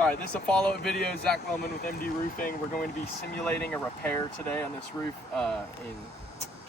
All right, this is a follow-up video. Zach Wellman with MD Roofing. We're going to be simulating a repair today on this roof in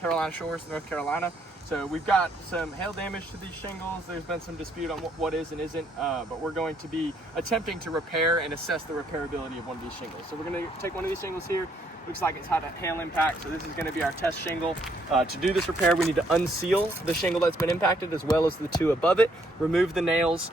Carolina Shores, North Carolina. So we've got some hail damage to these shingles. There's been some dispute on what is and isn't, but we're going to be attempting to repair and assess the repairability of one of these shingles. So we're going to take one of these shingles here. Looks like it's had a hail impact, so this is going to be our test shingle. To do this repair, we need to unseal the shingle that's been impacted as well as the two above it, remove the nails,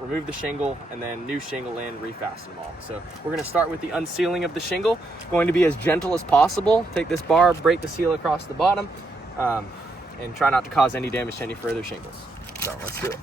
remove the shingle, and then new shingle in, refasten them all. So we're going to start with the unsealing of the shingle. Going to be as gentle as possible. Take this bar, break the seal across the bottom, and try not to cause any damage to any further shingles. So let's do it.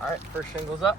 All right, first shingle's up.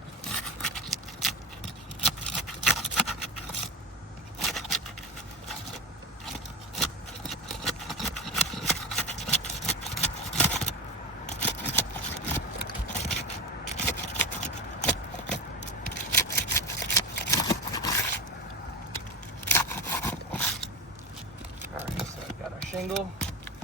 All right, so we've got our shingle,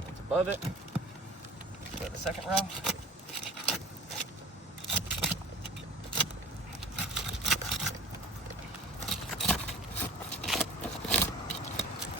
it's above it. Let's go to the second row.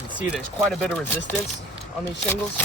See, there's quite a bit of resistance on these shingles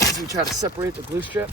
as we try to separate the glue strip.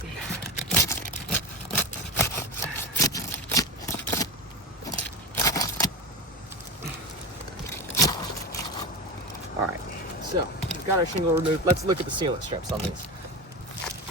All right, so we've got our shingle removed. Let's look at the sealant strips on these.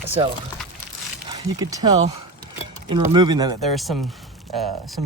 So you could tell in removing them that there's some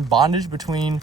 bondage between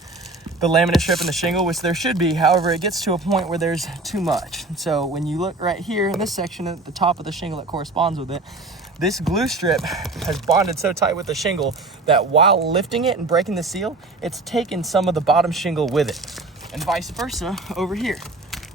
the laminate strip and the shingle, which there should be. However, it gets to a point where there's too much. And so when you look right here in this section at the top of the shingle that corresponds with it, this glue strip has bonded so tight with the shingle that while lifting it and breaking the seal, it's taken some of the bottom shingle with it, and vice versa over here.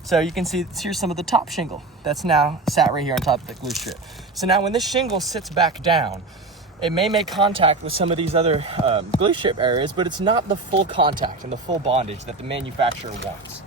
So you can see here's some of the top shingle that's now sat right here on top of the glue strip. So now when this shingle sits back down, it may make contact with some of these other glue strip areas, but it's not the full contact and the full bondage that the manufacturer wants.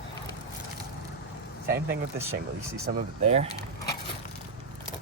Same thing with this shingle. You see some of it there.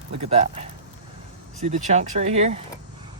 Look at that. See the chunks right here?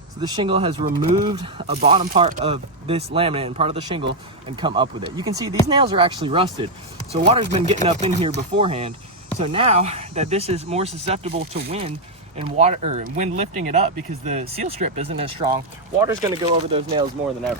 So the shingle has removed a bottom part of this laminate and part of the shingle and come up with it. You can see these nails are actually rusted. So water's been getting up in here beforehand. So now that this is more susceptible to wind, and water or wind lifting it up because the seal strip isn't as strong, water's going to go over those nails more than ever.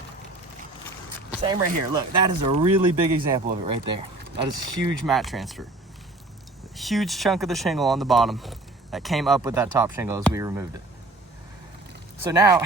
Same right here. Look, that is a really big example of it right there. That is huge mat transfer. Huge chunk of the shingle on the bottom that came up with that top shingle as we removed it. So now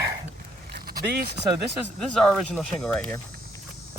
this is our original shingle right here.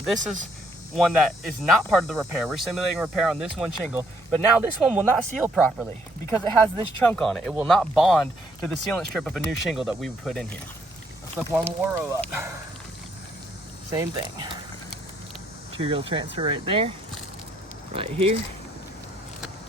This is one that is not part of the repair. We're simulating repair on this one shingle, but now this one will not seal properly because it has this chunk on it. It will not bond to the sealant strip of a new shingle that we would put in here. Let's flip one more row up. Same thing. Material transfer right there, right here,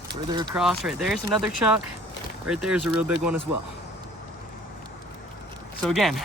further across right there's another chunk. Right there's a real big one as well. So again,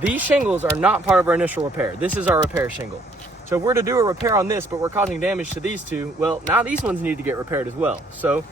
these shingles are not part of our initial repair. This is our repair shingle. So if we're to do a repair on this, but we're causing damage to these two, well, now these ones need to get repaired as well. So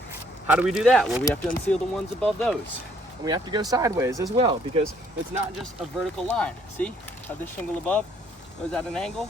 how do we do that? Well, we have to unseal the ones above those. And we have to go sideways as well because it's not just a vertical line. See how this shingle above goes at an angle?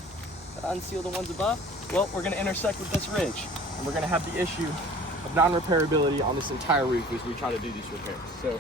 Gotta unseal the ones above. Well, we're gonna intersect with this ridge and we're gonna have the issue of non-repairability on this entire roof as we try to do these repairs. So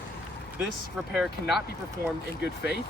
this repair cannot be performed in good faith,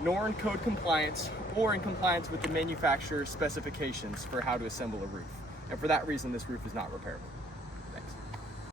nor in code compliance or in compliance with the manufacturer's specifications for how to assemble a roof. And for that reason, this roof is not repairable.